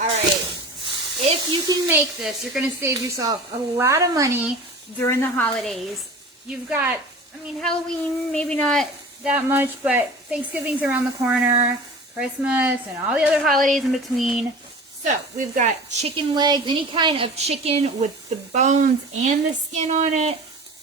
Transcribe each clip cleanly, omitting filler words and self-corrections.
Alright, if you can make this, you're going to save yourself a lot of money during the holidays. You've got, I mean, Halloween, maybe not that much, but Thanksgiving's around the corner, Christmas, and all the other holidays in between. So, we've got chicken legs, any kind of chicken with the bones and the skin on it.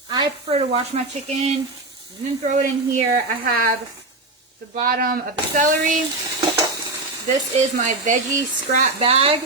I prefer to wash my chicken and then throw it in here. I have the bottom of the celery. This is my veggie scrap bag.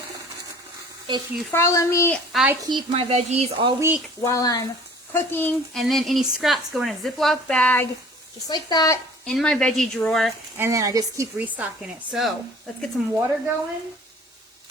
If you follow me, I keep my veggies all week while I'm cooking, and then any scraps go in a Ziploc bag, just like that, in my veggie drawer, and then I just keep restocking it. So, let's get some water going.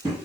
And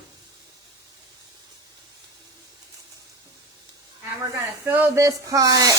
we're going to fill this pot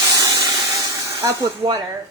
up with water.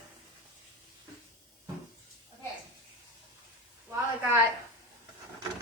Okay. While I got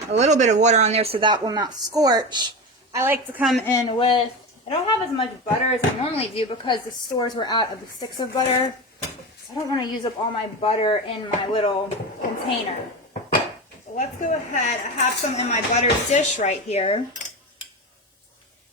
a little bit of water on there so that will not scorch, I like to come in with, I don't have as much butter as I normally do because the stores were out of the sticks of butter. So I don't want to use up all my butter in my little container. So let's go ahead. I have some in my butter dish right here.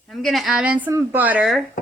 I'm going to add in some butter.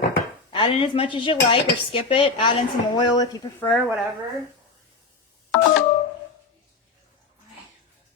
Add in as much as you like or skip it. Add in some oil if you prefer, whatever.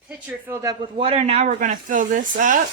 Pitcher filled up with water. Now we're going to fill this up.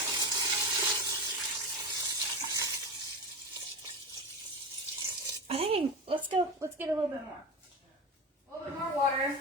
I think let's get a little bit more. A little bit more water.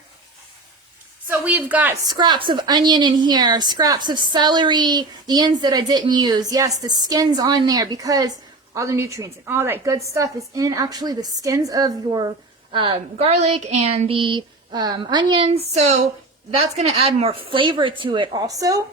So we've got scraps of onion in here, scraps of celery, the ends that I didn't use. Yes, the skin's on there because all the nutrients and all that good stuff is in actually the skins of your garlic and the onions. So that's going to add more flavor to it also.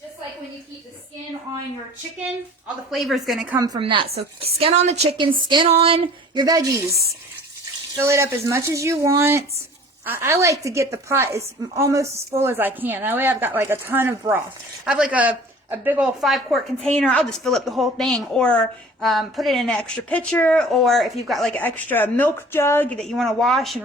Just like when you keep the skin on your chicken, all the flavor is going to come from that. So skin on the chicken, skin on your veggies. Fill it up as much as you want. I like to get the pot almost as full as I can. That way I've got like a ton of broth. I have like a big old 5-quart container. I'll just fill up the whole thing. Or put it in an extra pitcher. Or if you've got like an extra milk jug that you want to wash and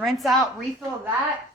rinse out, refill that.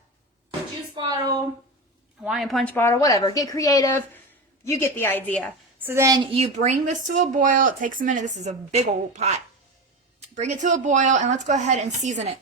Juice bottle, Hawaiian punch bottle, whatever. Get creative. You get the idea. So then you bring this to a boil. It takes a minute. This is a big old pot. Bring it to a boil and let's go ahead and season it.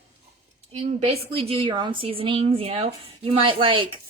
You can basically do your own seasonings, you know. You might like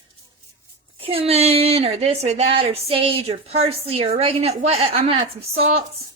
cumin or this or that or sage or parsley or oregano. I'm going to add some salt.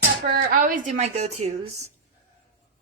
Pepper. I always do my go-tos.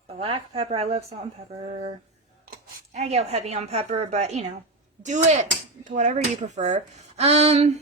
Black pepper. I love salt and pepper. I go heavy on pepper, but, you know, do it to whatever you prefer. If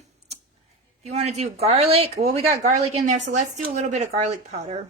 you want to do garlic, well, we got garlic in there, so let's do a little bit of garlic powder.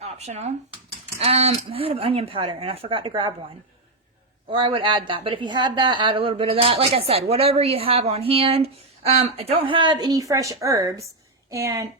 Optional. I'm out of onion powder, and I forgot to grab one. Or I would add that. But if you had that, add a little bit of that. Like I said, whatever you have on hand. I don't have any fresh herbs, and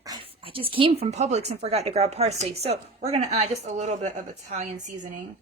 I just came from Publix and forgot to grab parsley. So we're going to add just a little bit of Italian seasoning.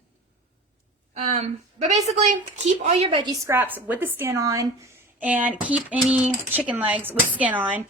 But basically, keep all your veggie scraps with the skin on, and keep any chicken legs with skin on.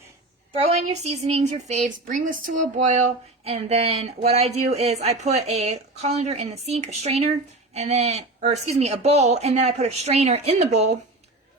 Throw in your seasonings, your faves, bring this to a boil, and then what I do is I put a colander in the sink, a strainer, and then, a bowl, and then I put a strainer in the bowl.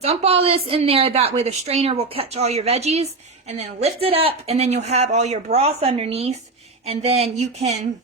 Dump all this in there, that way the strainer will catch all your veggies, and then lift it up, and then you'll have all your broth underneath, and then you can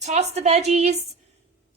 toss the veggies,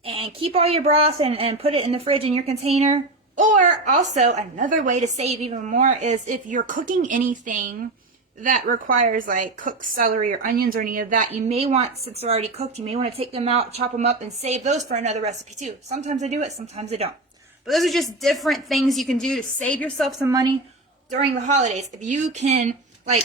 and keep all your broth, and put it in the fridge in your container. Or, also, another way to save even more is if you're cooking anything that requires like cooked celery or onions or any of that, you may want, since they're already cooked, you may want to take them out, chop them up, and save those for another recipe too. Sometimes I do it, sometimes I don't. But those are just different things you can do to save yourself some money during the holidays. If you can, like,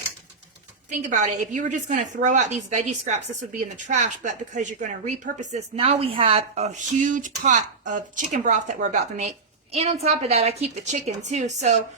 think about it. If you were just going to throw out these veggie scraps, this would be in the trash. But because you're going to repurpose this, now we have a huge pot of chicken broth that we're about to make. And on top of that, I keep the chicken too. So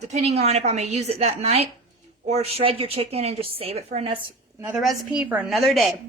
depending on if I'm going to use it that night, or shred your chicken and just save it for another recipe for another day.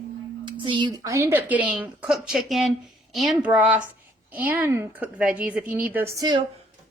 So you end up getting cooked chicken and broth and cooked veggies if you need those too.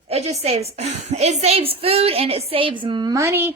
It just saves, it saves food and it saves money.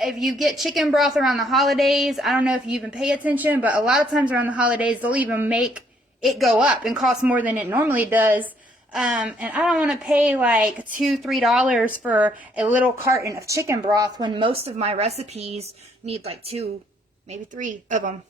If you get chicken broth around the holidays, I don't know if you even pay attention, but a lot of times around the holidays, they'll even make it go up and cost more than it normally does. And I don't want to pay like $2, $3 for a little carton of chicken broth when most of my recipes need like 2, maybe 3 of them.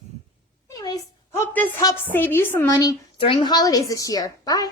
Anyways, hope this helps save you some money during the holidays this year. Bye.